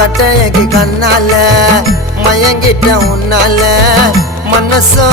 கட்டையக்கு கண்ணால மயங்கிட்ட உன்னால மனசோ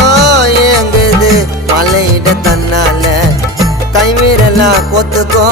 ஏங்குது மலையிட தன்னால கைவிரலா கொத்துக்கோ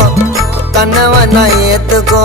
கண்ணவனா ஏத்துக்கோ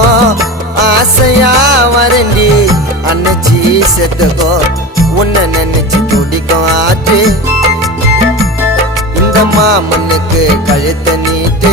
ஆசையா வரண்டி அன்னைச்சி செத்துக்கோ உன்னை நினைச்சு துடிக்கும் ஆற்று இந்த மாமனுக்கு கழுத்த நீட்டு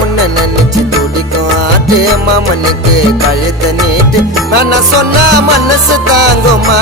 உன்னை நினைச்சு துடிக்கும் ஆற்று மாமனுக்கு கழுத்த நீட்டு வேணா சொன்னா மனசு தாங்குமா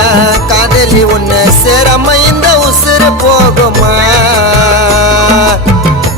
என் காதலி உன்னை சேராம இந்த உசுறு போகுமா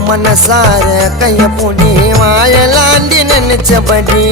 மனசார கைய பூடி வாழலாண்டி நினைச்சபடி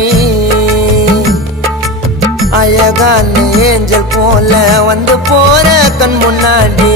அழகான ஏஞ்சல் போல வந்து போற கண் முன்னாடி